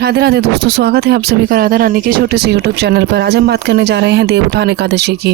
राधे राधे दोस्तों, स्वागत है आप सभी का राधा रानी के छोटे से यूट्यूब चैनल पर। आज हम बात करने जा रहे हैं देवउठान एकादशी की।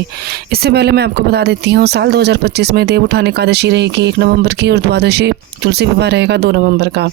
इससे पहले मैं आपको बता देती हूँ, साल 2025 में देवउठान एकादशी रहेगी 1 नवंबर की और द्वादशी तुलसी विवाह रहेगा 2 नवंबर का।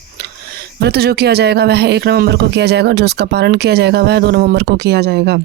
व्रत जो किया जाएगा वह 1 नवंबर को किया जाएगा और जो उसका पारण किया जाएगा वह 2 नवंबर को किया जाएगा।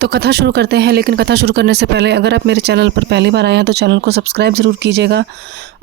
तो कथा शुरू करते हैं, लेकिन कथा शुरू करने से पहले अगर आप मेरे चैनल पर पहली बार आए हैं तो चैनल को सब्सक्राइब ज़रूर कीजिएगा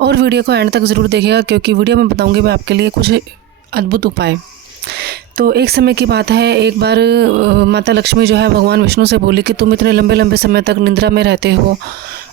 और वीडियो को एंड तक ज़रूर देखिएगा, क्योंकि वीडियो में बताऊँगी मैं आपके लिए कुछ अद्भुत उपाय। तो एक समय की बात है, एक बार माता लक्ष्मी जो है भगवान विष्णु से बोली कि तुम इतने लंबे लंबे समय तक निद्रा में रहते हो,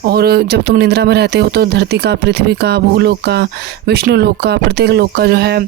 और जब तुम निद्रा में रहते हो तो धरती का, पृथ्वी का, भूलोक का, विष्णु लोक का, प्रत्येक लोक का जो है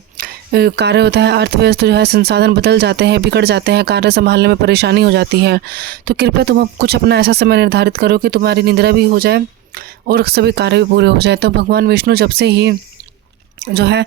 कार्य होता है, अर्थव्यवस्था जो है, संसाधन बदल जाते हैं, बिगड़ जाते हैं, कार्य संभालने में परेशानी हो जाती है। तो कृपया तुम अब कुछ अपना ऐसा समय निर्धारित करो कि तुम्हारी निद्रा भी हो जाए और सभी कार्य भी पूरे हो जाए। तो भगवान विष्णु जब से ही जो है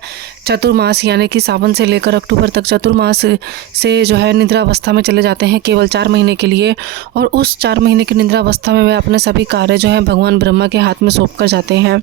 चतुर्मास यानी कि सावन से लेकर अक्टूबर तक चतुर्मास से जो है निद्रा अवस्था में चले जाते हैं केवल 4 महीने के लिए, और उस 4 महीने की निद्रा अवस्था में वे अपने सभी कार्य जो है भगवान ब्रह्मा के हाथ में सौंप कर जाते हैं।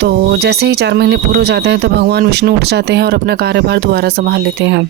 तो जैसे ही 4 महीने पूरे हो जाते हैं तो भगवान विष्णु उठ जाते हैं और अपना कार्यभार दोबारा संभाल लेते हैं।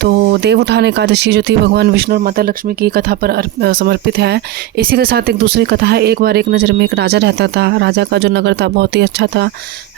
तो देवउठान एकादशी जो थी भगवान विष्णु और माता लक्ष्मी की कथा पर समर्पित है। इसी के साथ एक दूसरी कथा है। एक बार एक नज़र में एक राजा रहता था। राजा का जो नगर था बहुत ही अच्छा था।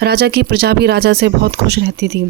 राजा की प्रजा भी राजा से बहुत खुश रहती थी।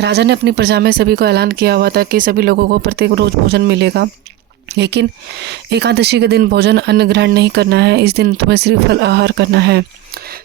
राजा ने अपनी प्रजा में सभी को ऐलान किया हुआ था कि सभी लोगों को प्रत्येक रोज़ भोजन मिलेगा, लेकिन एकादशी के दिन भोजन अन्न ग्रहण नहीं करना है। इस दिन तुम्हें सिर्फ फल आहार करना है।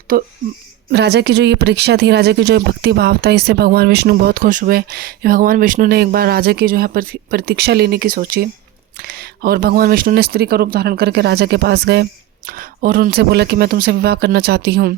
तो राजा की जो ये परीक्षा थी, राजा की जो भक्ति भाव था, इससे भगवान विष्णु बहुत खुश हुए। भगवान विष्णु ने एक बार राजा की जो है प्रतीक्षा लेने की सोची, और भगवान विष्णु ने स्त्री का रूप धारण करके राजा के पास गए और उनसे बोला कि मैं तुमसे विवाह करना चाहती हूँ।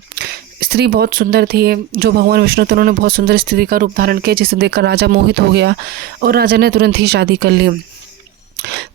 स्त्री बहुत सुंदर थी जो भगवान विष्णु थे, उन्होंने बहुत सुंदर स्त्री का रूप धारण किया, जिसे देखकर राजा मोहित हो गया और राजा ने तुरंत ही शादी कर ली।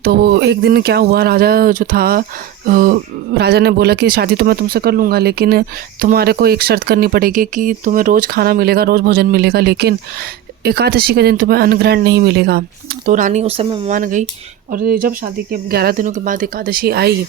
तो एक दिन क्या हुआ, राजा जो था राजा ने बोला कि शादी तो मैं तुमसे कर लूँगा, लेकिन तुम्हारे को एक शर्त करनी पड़ेगी कि तुम्हें रोज़ खाना मिलेगा, रोज़ भोजन मिलेगा, लेकिन एकादशी के दिन तुम्हें अन्न ग्रहण नहीं मिलेगा। तो रानी उस समय मान गई, और जब शादी के 11 दिनों के बाद एकादशी आई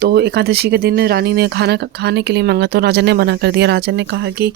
तो एकादशी के दिन रानी ने खाने के लिए मांगा तो राजा ने मना कर दिया। राजा ने कहा कि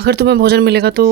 अगर तुम्हें भोजन मिलेगा तो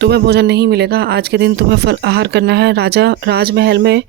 तुम्हें भोजन नहीं मिलेगा, आज के दिन तुम्हें फल आहार करना है। राजा राजमहल में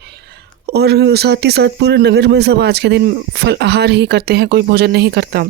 और साथ ही साथ पूरे नगर में सब आज के दिन फल आहार ही करते हैं, कोई भोजन नहीं करता,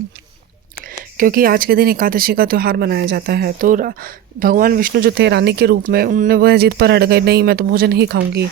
क्योंकि आज के दिन एकादशी का त्यौहार मनाया जाता है। तो भगवान विष्णु जो थे रानी के रूप में, उन्होंने वह जिद पर अड़ गए, नहीं मैं तो भोजन ही खाऊंगी।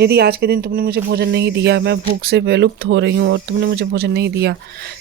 यदि आज के दिन तुमने मुझे भोजन नहीं दिया, मैं भूख से विलुप्त हो रही हूँ और तुमने मुझे भोजन नहीं दिया,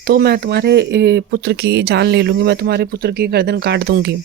तो मैं तुम्हारे पुत्र की जान ले लूँगी, मैं तुम्हारे पुत्र की गर्दन काट दूँगी।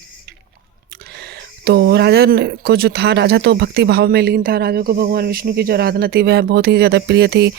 तो राजा को जो था, राजा तो भक्ति भाव में लीन था। राजा को भगवान विष्णु की जो आराधना थी वह बहुत ही ज़्यादा प्रिय थी,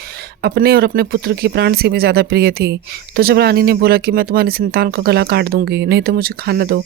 अपने और अपने पुत्र की प्राण से भी ज़्यादा प्रिय थी। तो जब रानी ने बोला कि मैं तुम्हारी संतान का गला काट दूंगी, नहीं तो मुझे खाना दो,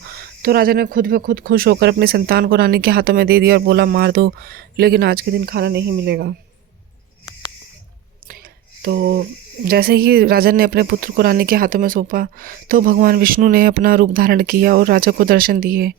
तो राजा ने खुद ब खुद खुश होकर अपनी संतान को रानी के हाथों में दे दिया और बोला मार दो, लेकिन आज के दिन खाना नहीं मिलेगा। तो जैसे ही राजा ने अपने पुत्र को रानी के हाथों में सौंपा तो भगवान विष्णु ने अपना रूप धारण किया और राजा को दर्शन दिए।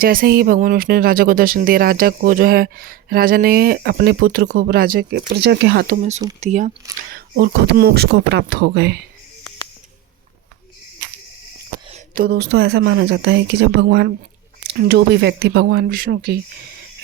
जैसे ही भगवान विष्णु ने राजा को दर्शन दिया, राजा को जो है राजा ने अपने पुत्र को प्रजा के हाथों में सौंप दिया और खुद मोक्ष को प्राप्त हो गए। तो दोस्तों, ऐसा माना जाता है कि जब जो भी व्यक्ति भगवान विष्णु की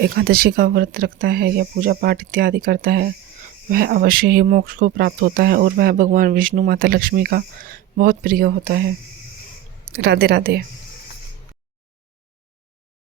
एकादशी का व्रत रखता है या पूजा पाठ इत्यादि करता है, वह अवश्य ही मोक्ष को प्राप्त होता है और वह भगवान विष्णु, माता लक्ष्मी का बहुत प्रिय होता है। राधे राधे।